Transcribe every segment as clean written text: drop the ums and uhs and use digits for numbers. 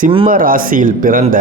சிம்ம ராசியில் பிறந்த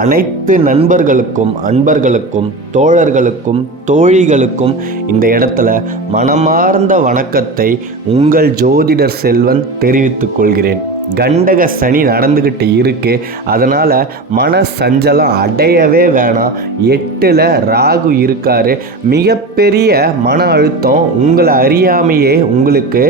அனைத்து நண்பர்களுக்கும், அன்பர்களுக்கும், தோழர்களுக்கும், தோழிகளுக்கும் இந்த இடத்துல மனமார்ந்த வணக்கத்தை உங்கள் ஜோதிடர் செல்வன் தெரிவித்துக் கொள்கிறேன். கண்டக சனி நடந்துக்கிட்டு இருக்கு. அதனால் மன சஞ்சலம் அடையவே வேணாம். 8ல் ராகு இருக்காரு. மிகப்பெரிய மன அழுத்தம் உங்களை அறியாமையே உங்களுக்கு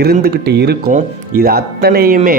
இருந்துக்கிட்டு இருக்கும். இது அத்தனையுமே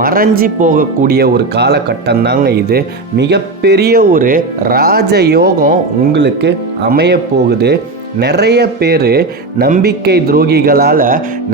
மறைஞ்சி போகக்கூடிய ஒரு காலகட்டம் தாங்க இது. மிகப்பெரிய ஒரு ராஜயோகம் உங்களுக்கு அமைய போகுது. நிறைய பேர் நம்பிக்கை துரோகிகளால்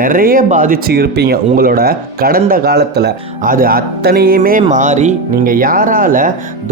நிறைய பாதிச்சு இருப்பீங்க உங்களோட கடந்த காலத்தில். அது அத்தனையுமே மாறி நீங்கள் யாரால்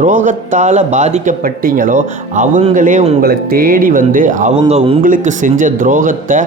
துரோகத்தால் பாதிக்கப்பட்டீங்களோ அவங்களே உங்களை தேடி வந்து அவங்க உங்களுக்கு செஞ்ச துரோகத்தை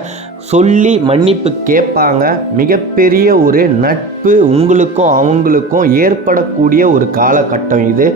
சொல்லி மன்னிப்பு கேட்பாங்க. மிகப்பெரிய ஒரு நட்பு உங்களுக்கும் அவங்களுக்கும் ஏற்படக்கூடிய ஒரு காலகட்டம் இது.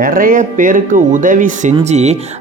நிறைய பேருக்கு உதவி செஞ்சு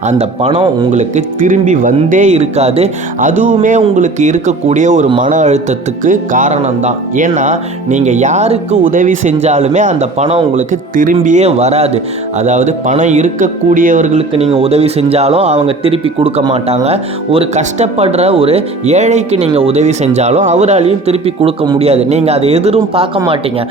அந்த பணம் உங்களுக்கு திரும்பி வந்தே இருக்காது. அதுவுமே உங்களுக்கு இருக்கக்கூடிய ஒரு மன அழுத்தத்துக்கு காரணம்தான். ஏன்னா நீங்கள் யாருக்கு உதவி செஞ்சாலுமே அந்த பணம் உங்களுக்கு திரும்பியே வராது. அதாவது பணம் இருக்கக்கூடியவர்களுக்கு நீங்கள் உதவி செஞ்சாலும் அவங்க திருப்பி கொடுக்க மாட்டாங்க. ஒரு கஷ்டப்படுற ஒரு ஏழைக்கு நீங்கள் உதவி செஞ்சாலும் அவராலையும் திருப்பி கொடுக்க முடியாது. நீங்கள் அதை எதிரும் பார்க்க மாட்டீங்க.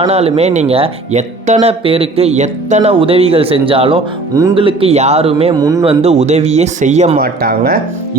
ஆனாலுமே நீங்கள் எத்தனை பேருக்கு எத்தனை உதவிகள் செஞ்சாலும் உங்களுக்கு யாருமே முன் வந்து உதவியே செய்ய மாட்டாங்க.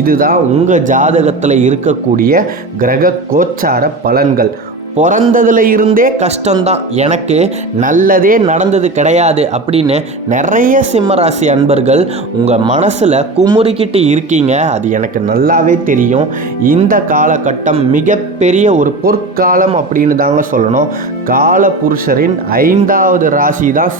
இதுதான் உங்கள் ஜாதகத்தில் இருக்கக்கூடிய கிரக கோச்சார பலன்கள். பிறந்ததுல இருந்தே கஷ்டம்தான், எனக்கு நல்லதே நடந்தது கிடையாது அப்படின்னு நிறைய சிம்மராசி அன்பர்கள் உங்கள் மனசில் குமுறிக்கிட்டு இருக்கீங்க. அது எனக்கு நல்லாவே தெரியும். இந்த காலகட்டம் மிகப்பெரிய ஒரு பொற்காலம் அப்படின்னு தாங்க சொல்லணும். கால புருஷரின் 5வது ராசி தான்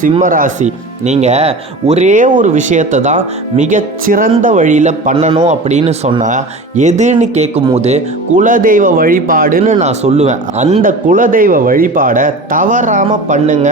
சிம்ம ராசி. நீங்கள் ஒரே ஒரு விஷயத்தை தான் மிகச்சிறந்த வழியில் பண்ணணும் அப்படின்னு சொன்னால் எதுன்னு கேட்கும்போது குலதெய்வ வழிபாடுன்னு நான் சொல்லுவேன். அந்த குலதெய்வ வழிபாடை தவறாமல் பண்ணுங்க,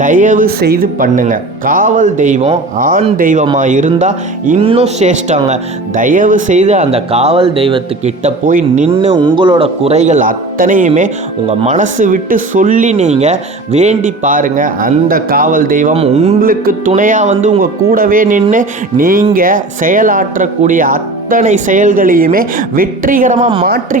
தயவு செய்து பண்ணுங்க. காவல் தெய்வம் ஆண் தெய்வமாக இருந்தால் இன்னும் சேஷ்டங்க. தயவு செய்து அந்த காவல் தெய்வத்துக்கிட்ட போய் நின்று உங்களோட குறைகள் அத்தனையுமே உங்கள் மனசு விட்டு சொல்லி நீங்கள் வேண்டி பாருங்கள். அந்த காவல் தெய்வம் உங்களுக்கு துணையாக வந்து உங்கள் கூடவே நின்று நீங்கள் செயலாற்றக்கூடிய அத்தனை செயல்களையுமே வெற்றிகரமாக மாற்றி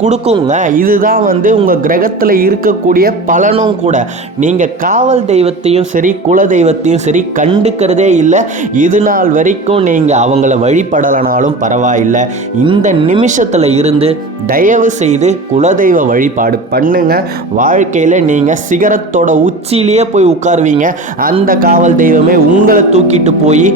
கொடுக்குங்க. இதுதான் வந்து உங்கள் கிரகத்தில் இருக்கக்கூடிய பலனும் கூட. நீங்கள் காவல் தெய்வத்தையும் சரி குல தெய்வத்தையும் சரி கண்டுக்கிறதே இல்லை. இது நாள் வரைக்கும் நீங்கள் அவங்கள வழிபடலைனாலும் பரவாயில்லை. இந்த நிமிஷத்தில் இருந்து தயவு செய்து குலதெய்வ வழிபாடு பண்ணுங்க. வாழ்க்கையில் நீங்கள் சிகரத்தோட உச்சியிலேயே போய் உட்காருவீங்க. அந்த காவல் தெய்வமே உங்களை தூக்கிட்டு போய்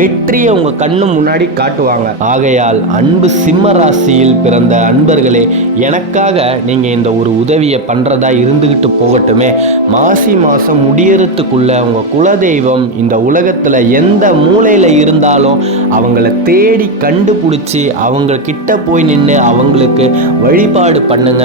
வெற்றியை உங்கள் கண்ணு முன்னாடி காட்டுவாங்க. ஆகையால் அன்பு சிம்ம ராசியில் பிறந்த அன்பர்களே, எனக்காக நீங்கள் இந்த ஒரு உதவியை பண்ணுறதா இருந்துக்கிட்டு போகட்டுமே. மாசி மாதம் முடியறதுக்குள்ள உங்கள் குலதெய்வம் இந்த உலகத்தில் எந்த மூலையில் இருந்தாலும் அவங்கள தேடி கண்டுபிடிச்சி அவங்க கிட்ட போய் நின்று அவங்களுக்கு வழிபாடு பண்ணுங்க.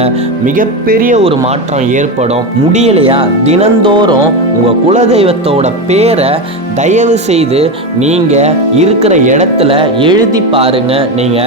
மிகப்பெரிய ஒரு மாற்றம் ஏற்படும். முடியலையா, தினந்தோறும் உங்கள் குலதெய்வத்தோட பேரை தயவு செய்து நீங்கள் இருக்கிற இடத்துல எழுதி பாருங்க. நீங்கள்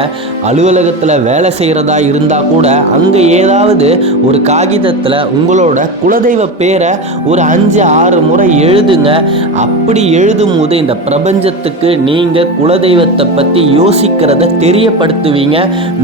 அலுவலகத்தில் வேலை செய்கிறதா இருந்தால் கூட அங்கே ஏதாவது ஒரு காகிதத்தில் உங்களோட குலதெய்வ பேரை ஒரு 5-6 முறை எழுதுங்க. அப்படி எழுதும் போது இந்த பிரபஞ்சத்துக்கு நீங்கள் குலதெய்வத்தை பற்றி யோசிக்கிறத தெரியப்படுத்துவீங்க.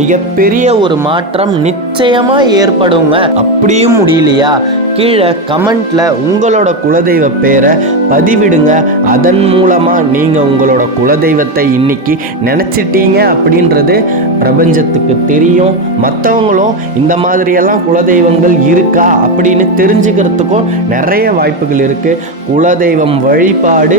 மிகப்பெரிய ஒரு மாற்றம் நிச்சயமாக ஏற்படுங்க. அப்படியும் முடியலையா, கீழே கமெண்ட்டில் உங்களோட குலதெய்வ பேரை பதிவிடுங்க. அதன் மூலமாக நீங்கள் உங்களோட குலதெய்வத்தை இன்னைக்கு நினச்சிட்டீங்க அப்படின்றது பிரபஞ்சத்துக்கு தெரியும். மற்றவங்களும் இந்த மாதிரியெல்லாம் குலதெய்வங்கள் இருக்கா அப்படின்னு தெரிஞ்சுக்கிறதுக்கும் நிறைய வாய்ப்புகள் இருக்குது. குலதெய்வம் வழிபாடு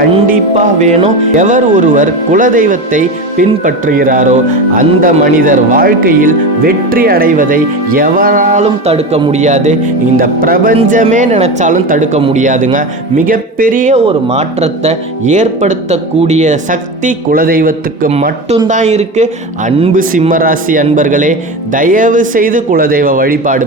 கண்டிப்பாக வேணும். எவர் ஒருவர் குலதெய்வத்தை பின்பற்றுகிறாரோ அந்த மனிதர் வாழ்க்கையில் வெற்றி அடைவதை எவராலும் தடுக்க முடியாது. இந்த பிரபஞ்சமே நினைச்சாலும் தடுக்க முடியாதுங்க. மிகப்பெரிய ஒரு மாற்றத்தை ஏற்படுத்தக்கூடிய சக்தி குலதெய்வத்துக்கு மட்டும்தான் இருக்கு. அன்பு சிம்மராசி அன்பர்களே, தயவு செய்து குலதெய்வ வழிபாடு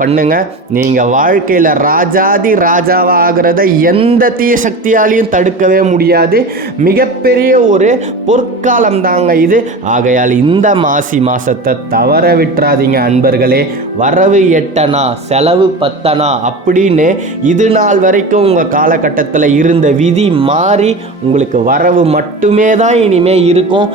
பண்ணுங்க. நீங்க வாழ்க்கையில ராஜாதி ராஜாவா ஆகிறத எந்த தீய சக்தியாலையும் தடுக்கவே முடியாது. மிகப்பெரிய ஒரு பொற்காலம் தாங்க இது. ஆகையால் இந்த மாசி மாசத்தை தவற விட்டுறாதீங்க அன்பர்களே. வரவு எட்ட மீட்டனா, செலவு பத்தனா அப்படின்னு இது நாள் வரைக்கும் உங்கள் காலகட்டத்தில் இருந்த விதி மாறி உங்களுக்கு வரவு மட்டுமே தான் இனிமே இருக்கும்.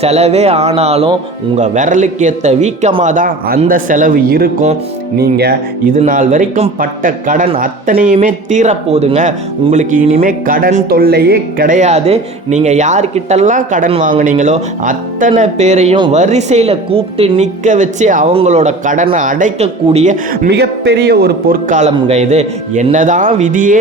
செலவே ஆனாலும் உங்கள் விரலுக்கு ஏற்ற வீக்கமாக தான் அந்த செலவு இருக்கும். நீங்கள் இது நாள் வரைக்கும் பட்ட கடன் அத்தனையுமே தீரப்போகுதுங்க. உங்களுக்கு இனிமே கடன் தொல்லையே கிடையாது. நீங்கள் யார்கிட்டெல்லாம் கடன் வாங்கினீங்களோ அத்தனை பேரையும் வரிசையில் கூப்பிட்டு நிற்க வச்சு அவங்களோட கடனை அடைக்கக்கூடிய மிகப்பெரிய ஒரு பொற்காலம்ங்க இது. என்னதான் விதியே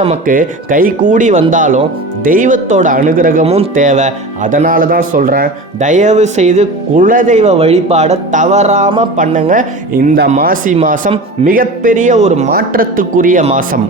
நமக்கு கைகூடி வந்தாலும் தெய்வத்தோட அனுகிரகமும் தேவை. அதனால தான் சொல்கிறேன், தயவு செய்து குலதெய்வ வழிபாடை தவறாமல் பண்ணுங்க. இந்த மாசி மாதம் மிகப்பெரிய ஒரு மாற்றத்துக்குரிய மாதம்.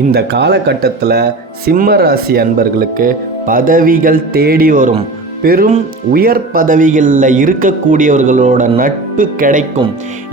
இந்த காலகட்டத்தில் சிம்ம ராசி அன்பர்களுக்கு பதவிகள் தேடி வரும். பெரும் உயர் பதவிகளில் இருக்கக்கூடியவர்களோட நட்பு கிடைக்கும்.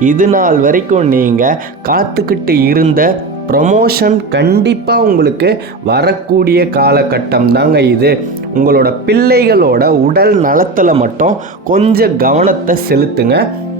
இது நாள் வரைக்கும் நீங்கள் காத்துக்கிட்டு இருந்த ப்ரமோஷன் கண்டிப்பாக உங்களுக்கு வரக்கூடிய காலகட்டம் தாங்க இது. உங்களோட பிள்ளைகளோட உடல் நலத்தில் மட்டும் கொஞ்சம் கவனத்தை செலுத்துங்க.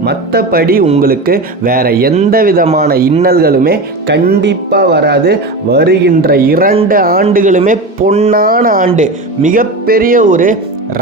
மற்றபடி உங்களுக்கு வேற எந்த விதமான இன்னல்களுமே கண்டிப்பாக வராது. வருகின்ற 2 ஆண்டுகளுமே பொன்னான ஆண்டு, மிகப்பெரிய ஒரு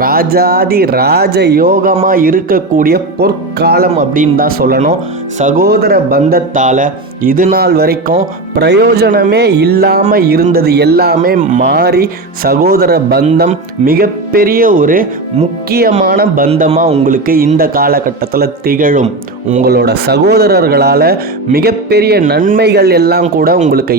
ராஜாதி ராஜ யோகமாக இருக்கக்கூடிய பொற்காலம் அப்படின்னு தான் சொல்லணும். சகோதர பந்தத்தால் இது நாள் வரைக்கும் பிரயோஜனமே இல்லாமல் இருந்தது எல்லாமே மாறி சகோதர பந்தம் மிகப்பெரிய ஒரு முக்கியமான பந்தமாக உங்களுக்கு இந்த காலகட்டத்தில் திகழும். உங்களோட சகோதரர்களால் மிகப்பெரிய நன்மைகள் எல்லாம் கூட உங்களுக்கு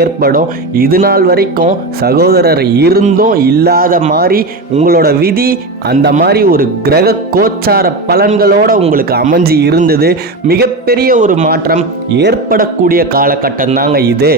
ஏற்படும். இது நாள் வரைக்கும் சகோதரர் இருந்தும் இல்லாத மாதிரி உங்களோட விதி அந்த மாதிரி ஒரு கிரக கோச்சார பலன்களோட உங்களுக்கு அமைஞ்சு இருந்தது. மிகப்பெரிய ஒரு மாற்றம் ஏற்படக்கூடிய காலகட்டம் தாங்க இது.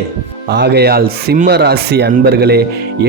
ஆகையால் சிம்ம ராசி அன்பர்களே,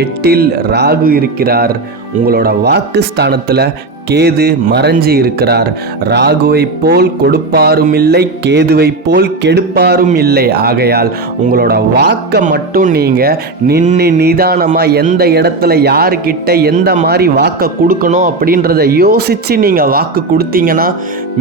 8ல் ராகு இருக்கிறார். உங்களோட வாக்கு ஸ்தானத்தில் கேது மறைஞ்சு இருக்கிறார். ராகுவை போல் கொடுப்பாரும் இல்லை, கேதுவை போல் கெடுப்பாரும் இல்லை. ஆகையால் உங்களோட வாக்கை மட்டும் நீங்கள் நின்று நிதானமாக எந்த இடத்துல யாருக்கிட்ட எந்த மாதிரி வாக்கை கொடுக்கணும் அப்படின்றத யோசித்து நீங்கள் வாக்கு கொடுத்தீங்கன்னா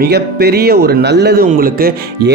மிகப்பெரிய ஒரு நல்லது உங்களுக்கு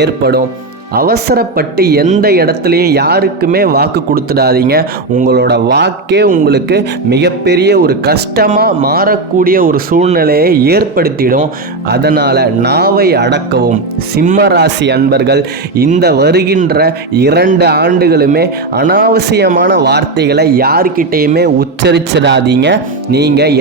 ஏற்படும். அவசரப்பட்டு எந்த இடத்துலையும் யாருக்குமே வாக்கு கொடுத்துடாதீங்க. உங்களோட வாக்கே உங்களுக்கு மிகப்பெரிய ஒரு கஷ்டமாக மாறக்கூடிய ஒரு சூழ்நிலையை ஏற்படுத்திடும். அதனால் நாவை அடக்கவும். சிம்ம ராசி அன்பர்கள் இந்த வருகின்ற 2 ஆண்டுகளுமே அனாவசியமான வார்த்தைகளை யார்கிட்டையுமே உச்சரிச்சிடாதீங்க. நீங்கள்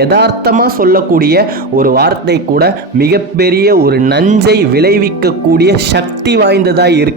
யதார்த்தமாக சொல்லக்கூடிய ஒரு வார்த்தை கூட மிகப்பெரிய ஒரு நஞ்சை விளைவிக்கக்கூடிய சக்தி வாய்ந்ததாக இருக்குது.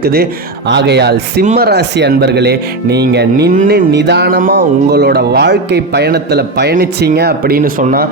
ஆகையால் சிம்ம ராசி அன்பர்களே, நீங்க நின்று நிதானமா உங்களோட வாழ்க்கை பயணத்தில் பயணிச்சிங்க அப்படின்னு சொன்னா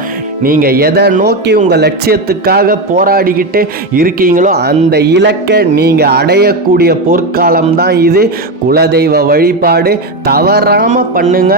நீங்க எதை நோக்கி உங்க லட்சியத்துக்காக போராடிக்கிட்டு இருக்கீங்களோ அந்த இலக்கை நீங்க அடையக்கூடிய பொற்காலம் தான் இது. குலதெய்வ வழிபாடு தவறாம பண்ணுங்க.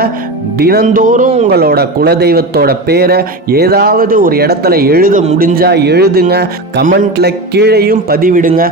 தினந்தோறும் உங்களோட குலதெய்வத்தோட பேரை ஏதாவது ஒரு இடத்துல எழுத முடிஞ்சா எழுதுங்க. கமெண்ட்ல கீழேயும் பதிவிடுங்க.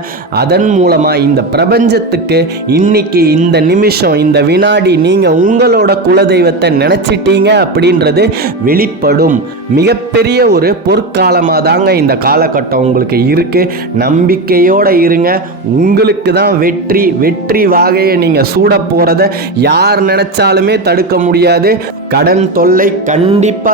அதன் மூலமா இந்த பிரபஞ்சத்துக்கு இன்னைக்கு இந்த நிமிஷம் இந்த வினாடி நீங்க உங்களோட குலதெய்வத்தை நினைச்சிட்டீங்க அப்படின்றது வெளிப்படும். மிகப்பெரிய ஒரு பொற்காலமாக தாங்க இந்த காலகட்டம் உங்களுக்கு இருக்கு. நம்பிக்கையோட இருங்க. உங்களுக்கு தான் வெற்றி. வெற்றி வாகையை நீங்க சூட போறத யார் நினைச்சாலுமே தடுக்க முடியாது. கடன் தொல்லை கண்டிப்பா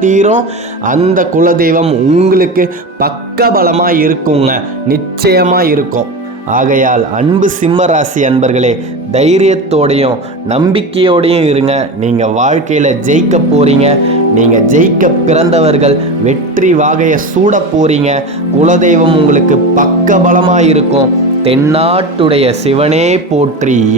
தீரும். அந்த குலதெய்வம் உங்களுக்கு பக்கபலமா இருக்குங்க, நிச்சயமா இருக்கும். ஆகையால் அன்பு சிம்ம ராசி அன்பர்களே, தைரியத்தோடையும் நம்பிக்கையோடையும் இருங்க. நீங்கள் வாழ்க்கையில் ஜெயிக்க போகிறீங்க. நீங்கள் ஜெயிக்க பிறந்தவர்கள். வெற்றி வாகையை சூட போகிறீங்க. குலதெய்வம் உங்களுக்கு பக்கபலமாக இருக்கும். தென்னாட்டுடைய சிவனே போற்றி,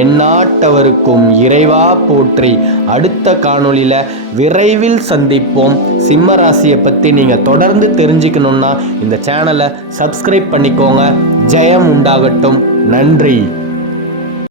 எந்நாட்டவருக்கும் இறைவா போற்றி. அடுத்த காணொளியில் விரைவில் சந்திப்போம். சிம்ம ராசியை பற்றி நீங்கள் தொடர்ந்து தெரிஞ்சுக்கணுன்னா இந்த சேனலை சப்ஸ்கிரைப் பண்ணிக்கோங்க. ஜெயம் உண்டாகட்டும். நன்றி.